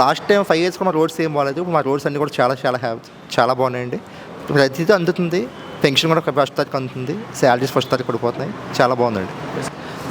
Last time 5 years కూడా మా roads ఏం బాగాలేదు. మా రోడ్స్ అన్నీ కూడా చాలా బాగున్నాయండి. ప్రతిదీ అందుతుంది. పెన్షన్ కూడా ఫస్ట్ తారీఖు అందుతుంది. శాలరీస్ ఫస్ట్ తారీఖు పడిపోతున్నాయి. చాలా బాగుందండి.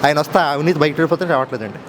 ఆయన వస్తే అవినీతి బయటకు వెళ్ళిపోతే రావట్లేదండి.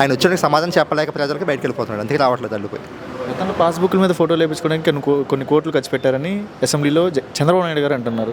ఆయన వచ్చేటికి సమాధానం చెప్పలేక ప్రజలకి బయటకు వెళ్ళిపోతున్నాడు. అందుకే రావట్లేదు అల్లుపోయి. గతంలో పాస్బుక్ల మీద ఫోటోలు వేయించుకోవడానికి కొన్ని కోట్లు ఖర్చు పెట్టారని అసెంబ్లీలో చంద్రబాబు నాయుడు గారు అంటున్నారు.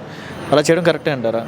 అలా చేయడం కరెక్టే అంటారా?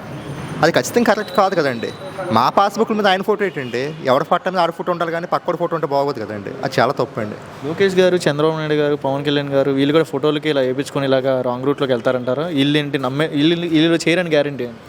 అది ఖచ్చితంగా కరెక్ట్ కాదు కదండి. మా పాస్బుక్ల మీద ఆయన ఫోటో ఏంటండి? ఎవరి ఫోటో మీద ఆడ ఫోటో ఉండాలి కానీ పక్కన ఫోటో ఉంటే బాగోదు కదండి. అది చాలా తప్పు అండి. లోకేష్ గారు, చంద్రబాబు నాయుడు గారు, పవన్ కళ్యాణ్ గారు వీళ్ళు కూడా ఫోటోలకి ఇలా వేయించుకొని ఇలాగా రాంగ్ రూట్లోకి వెళ్తారంటారా? వీళ్ళు చేయరని గ్యారంటీ అండి.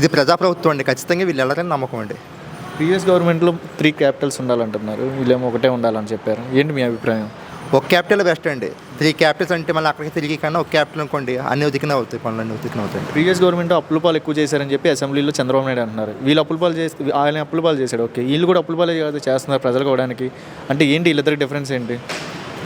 ఇది ప్రజాప్రభుత్వం అండి. ఖచ్చితంగా వీళ్ళు వెళ్ళాలని నమ్మకం అండి. ప్రీవియస్ గవర్నమెంట్లో 3 క్యాపిటల్స్ ఉండాలంటున్నారు. వీళ్ళేమో ఒకటే ఉండాలని చెప్పారు. ఏంటి మీ అభిప్రాయం? ఒక క్యాపిటల్ బెస్ట్ అండి. 3 క్యాపిటల్స్ అంటే మళ్ళీ అక్కడికి తిరిగి కన్నా ఒక క్యాపిటల్ అనుకోండి అన్ని ఉతికిన అవుతాయి, పనులన్నీ ఉతికిన అవుతాయి. ప్రీవియస్ గవర్నమెంట్ అప్పుల పాలు ఎక్కువ చేశారని చెప్పి అసెంబ్లీలో చంద్రబాబు నాయుడు అంటున్నారు. వీళ్ళు అప్పుల పాలు చేసి ఆయన అప్పుల పాలు చేశాడు. ఓకే, వీళ్ళు కూడా అప్పుల పాలు చేస్తున్నారు ప్రజలకు ఇవ్వడానికి. అంటే ఏంటి వీళ్ళిద్దరికి డిఫరెన్స్ ఏంటి?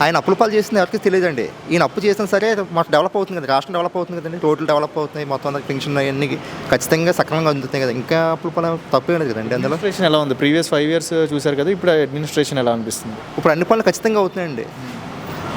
ఆయన అప్పుల పాలు చేసింది ఎవరికి తెలియదండి. ఈయన అప్పు చేసినా సరే మాకు డెవలప్ అవుతుంది కదా, రాష్ట్రం డెవలప్ అవుతుంది కదండి. రోడ్లు డెవలప్ అవుతున్నాయి, మొత్తం అందరికి పెన్షన్ అవన్నీ ఖచ్చితంగా సక్రమంగా అందుతున్నాయి కదా. ఇంకా అప్పుల పాలు తప్పే ఉండదు కదండి. అందులో అడ్మినిస్ట్రేషన్ ఎలా ఉంది? ప్రీవియస్ 5 ఇయర్స్ చూశారు కదా, ఇప్పుడు అడ్మినిస్ట్రేషన్ ఎలా అనిపిస్తుంది? ఇప్పుడు అన్ని పనులు ఖచ్చితంగా అవుతున్నాయండి.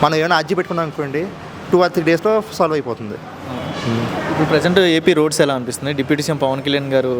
మనం ఏమైనా అర్జీ పెట్టుకున్నాం అనుకోండి 2 or 3 డేస్లో సాల్వ్ అయిపోతుంది. ఇప్పుడు ప్రజెంట్ ఏపీ రోడ్స్ ఎలా అనిపిస్తుంది? డిప్యూటీ సీఎం పవన్ కళ్యాణ్ గారు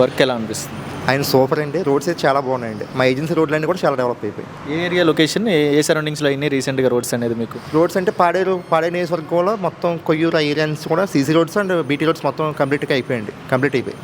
వర్క్ ఎలా అనిపిస్తుంది? ఆయన సూపర్ అండి. రోడ్స్ అయితే చాలా బాగున్నాయండి. మా ఏజెన్సీ రోడ్లు అన్నీ కూడా చాలా డెవలప్ అయిపోయి. ఏ ఏరియా లొకేషన్, ఏ సరౌండింగ్స్లో అయినాయి రీసెంట్గా రోడ్స్ అనేది మీకు? రోడ్స్ అంటే పాడేరు నియోజకవర్గంలో మొత్తం కొయ్యూరు ఏరియాన్స్ కూడా CC roads and BT roads మొత్తం కంప్లీట్ అయిపోయి.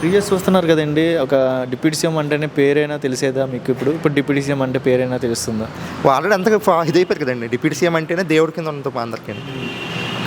ప్రీవియస్ చూస్తున్నారు కదండి, ఒక డిప్యూటీ సీఎం అంటేనే పేరైనా తెలిసేదా మీకు? ఇప్పుడు డిప్యూటీ సీఎం అంటే పేరైనా తెలుస్తుందా? ఆల్రెడీ అంతగా ఇదైపోయారు కదండి. డిప్యూటీ సీఎం అంటేనే దేవుడి కింద ఉంటుంది అందరికీ.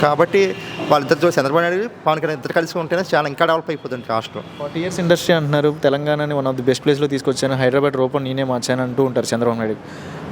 కాబట్టి వాళ్ళిద్దరు చంద్రబాబు నాయుడు, పవన్ కళ్యాణ్ ఇద్దరు కలిసి ఉంటేనే చాలా ఇంకా డెవలప్ అయిపోతుంది రాష్ట్రం. 40 years ఇండస్ట్రీ అంటున్నారు. తెలంగాణని వన్ ఆఫ్ ది బెస్ట్ ప్లేస్లో తీసుకొచ్చాను, హైదరాబాద్ రూపం నేనే మార్చాను అంటూ ఉంటారు చంద్రబాబు నాయుడు.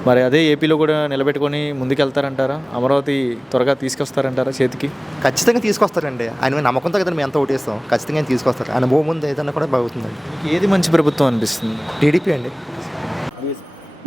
మరి అదే ఏపీలో కూడా నిలబెట్టుకొని ముందుకెళ్తారంటారా? అమరావతి త్వరగా తీసుకొస్తారంటారా చేతికి? ఖచ్చితంగా తీసుకొస్తారండి. ఆయన మీద నమ్మకంతో కదండి మేము ఎంత ఓటేస్తాం. ఖచ్చితంగా ఆయన తీసుకొస్తారు. ఆయన భూమి ముందు ఏదన్నా కూడా బాగుతుందండి. ఏది మంచి ప్రభుత్వం అనిపిస్తుంది? టీడీపీ అండి.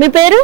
మీ పేరు?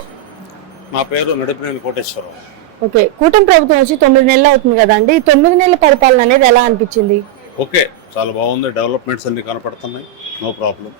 మా పేరు నడిపినేని కోటేశ్వరరావు. ఓకే, కూటమి ప్రభుత్వం వచ్చి 9 నెలలు అవుతుంది కదండి. ఈ 9 నెలల పరిపాలన అనేది ఎలా అనిపించింది? ఓకే, చాలా బాగుంది. డెవలప్మెంట్స్ అన్ని కనపడుతున్నాయి. No problem.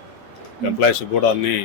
ఎంప్లాయీస్ కూడా అన్ని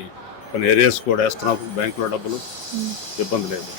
కొన్ని ఏరియాస్ కూడా వేస్తున్నారు. బ్యాంకులో డబ్బులు ఇబ్బంది లేదు.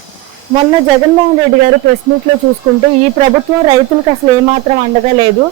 మొన్న జగన్మోహన్ రెడ్డి గారు ప్రెస్ మీట్ లో చూసుకుంటే ఈ ప్రభుత్వం రైతులకు అసలు ఏమాత్రం అండగా లేదు,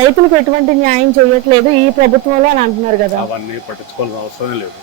రైతులకు ఎటువంటి న్యాయం చేయట్లేదు ఈ ప్రభుత్వంలో అని అంటున్నారు కదా. అవన్నీ పట్టించుకోవాల్సిన అవసరమే లేదు.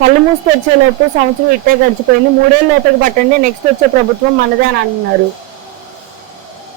కళ్ళు మూసి తెరిచేలోపు సంవత్సరం ఇట్టే గడిచిపోయింది. 3 ఏళ్ళ లోపలికి పట్టండి, నెక్స్ట్ వచ్చే ప్రభుత్వం మనదే అని అంటున్నారు.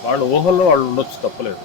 వాళ్ళ ఊహల్లో వాళ్ళు ఉండొచ్చు, తప్పలేదు.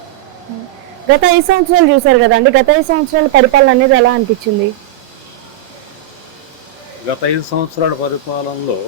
గత 5 సంవత్సరాలు చూసారు కదండి, గత 5 సంవత్సరాల పరిపాలన అనేది ఎలా అనిపించింది? గత 5 సంవత్సరాల పరిపాలనలో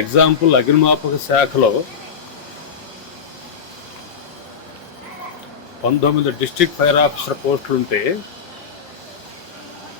ఎగ్జాంపుల్ అగ్నిమాపక శాఖలో 19 డిస్ట్రిక్ట్ ఫైర్ ఆఫీసర్ పోస్టులుంటే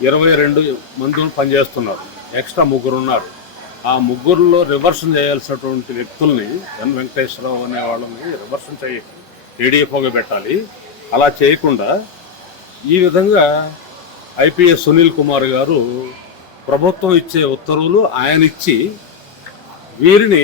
22 మంది పనిచేస్తున్నారు. ఎక్స్ట్రా 3 ఉన్నారు. ఆ 3లో రివర్షన్ చేయాల్సినటువంటి వ్యక్తుల్ని ఎన్ వెంకటేశ్వరరావు అనే వాళ్ళని రివర్షన్ టీడీఎఫ్ఓగా పెట్టాలి. అలా చేయకుండా ఈ విధంగా ఐపీఎస్ సునీల్ కుమార్ గారు ప్రభుత్వం ఇచ్చే ఉత్తర్వులు ఆయన ఇచ్చి వీరిని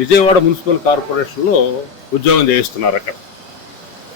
విజయవాడ మున్సిపల్ కార్పొరేషన్లో ఉద్యోగం చేయిస్తున్నారు అక్కడ.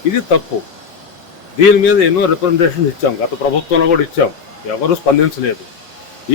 ఇది తప్పు. దీని మీద ఎన్నో రిప్రజెంటేషన్ ఇచ్చాం, గత ప్రభుత్వంలో కూడా ఇచ్చాం, ఎవరు స్పందించలేదు.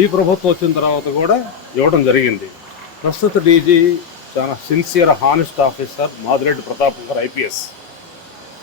ఈ ప్రభుత్వం వచ్చిన తర్వాత కూడా ఇవ్వడం జరిగింది. ప్రస్తుత డీజీ చాలా sincere honest officer Madireddy Pratap గారు ఐపీఎస్,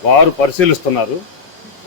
వారు పరిశీలిస్తున్నారు.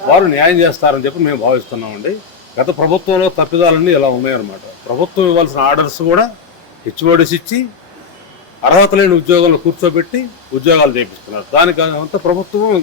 వారు న్యాయం చేస్తారని చెప్పి మేము భావిస్తున్నామండి. గత ప్రభుత్వంలో తప్పిదాలన్నీ ఇలా ఉన్నాయన్నమాట. ప్రభుత్వం ఇవ్వాల్సిన ఆర్డర్స్ కూడా హెచ్ఓడిస్ ఇచ్చి అర్హత లేని ఉద్యోగాలను కూర్చోబెట్టి ఉద్యోగాలు చేపిస్తున్నారు. దానికి అంత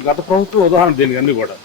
గత ప్రభుత్వం ఉదాహరణ దీనికి అన్నీ కూడా.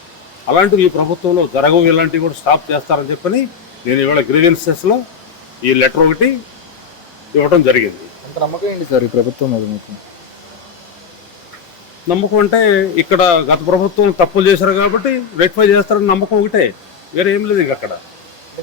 అలాంటివి ఈ ప్రభుత్వంలో జరగవు. ఇలాంటివి కూడా స్టాప్ చేస్తారని చెప్పని నేను ఇవాళ గ్రీవెన్సెస్లో ఈ లెటర్ ఒకటి ఇవ్వడం జరిగింది. అంత నమ్మకం ఏంటి సార్ ఈ ప్రభుత్వం మీద మీకు? నమ్మకం అంటే ఇక్కడ గత ప్రభుత్వం తప్పులు చేశారు కాబట్టి రెక్టిఫై చేస్తారని నమ్మకం ఒకటే, వేరే ఏం లేదు. ఇంక అక్కడ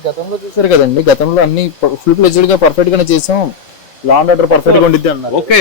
గతంలో చూసారు కదండి, గతంలో అన్ని ఫుల్ ఫ్లెడ్జ్డ్ గా పర్ఫెక్ట్ గానే చేసాం, లా అండ్ ఆర్డర్ పర్ఫెక్ట్ గా ఉండిద్ది అన్నారు. ఓకే,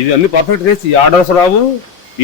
ఇది అన్ని పర్ఫెక్ట్ చేసి ఈ ఆర్డర్స్ రావు.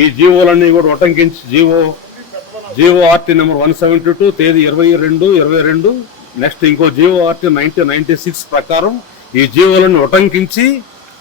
ఈ జీవోలన్నీ కూడా ఉటంకించి జీవో ఆర్టీ నెంబర్ 172 తేదీ 22/22, నెక్స్ట్ ఇంకో జీవో ఆర్టీ 1996 ప్రకారం ఈ జీవోలను ఉటంకించి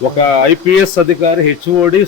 ఒక ఐపీఎస్ అధికారి హెచ్ఓడి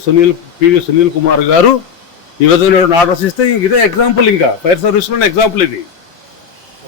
పివి సునీల్ కుమార్ గారు ఈ విధంగా ఆర్డర్స్ ఇస్తే ఇదే ఎగ్జాంపుల్. ఇంకా ఫైర్ సర్వీస్లోనే ఎగ్జాంపుల్ ఇది.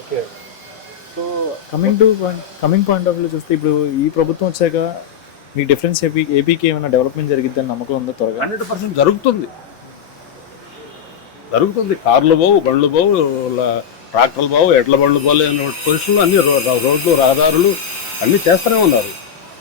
Okay, so coming point of view చూస్తే ఇప్పుడు ఈ ప్రభుత్వం వచ్చాక మీకు డిఫరెన్స్ ఏపీకి ఏమైనా డెవలప్మెంట్ జరిగిద్దని నమ్మకం ఉందా త్వరగా? 100% జరుగుతుంది. కార్లు బావు, బండ్లు బావు, ట్రాక్టర్లు బావు, ఎడ్ల బండ్లు బావు అనే పొజిషన్లో అన్ని రోడ్లు, రహదారులు అన్నీ చేస్తూనే ఉన్నారు.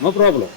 No problem.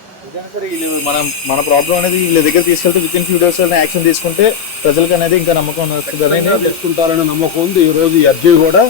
మన ప్రాబ్లం అనేది వీళ్ళ దగ్గర తీసుకెళ్తే with in few days action తీసుకుంటే ప్రజలకు అనేది ఇంకా నమ్మకం వస్తుందని తీసుకుంటారనే నమ్మకం ఉంది. ఈరోజు ఈ అర్జీ కూడా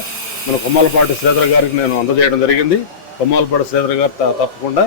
మన కొమ్మాలపాటి శ్రీధర్ గారికి నేను అందజేయడం జరిగింది. కొమ్మాలపాటి శ్రీధర్ గారు తప్పకుండా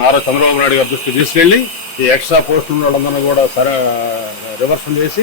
నారా చంద్రబాబు నాయుడు గారి దృష్టికి తీసుకెళ్ళి ఈ ఎక్స్ట్రా పోస్టులు వాళ్ళందరినీ కూడా రివర్షన్ చేసి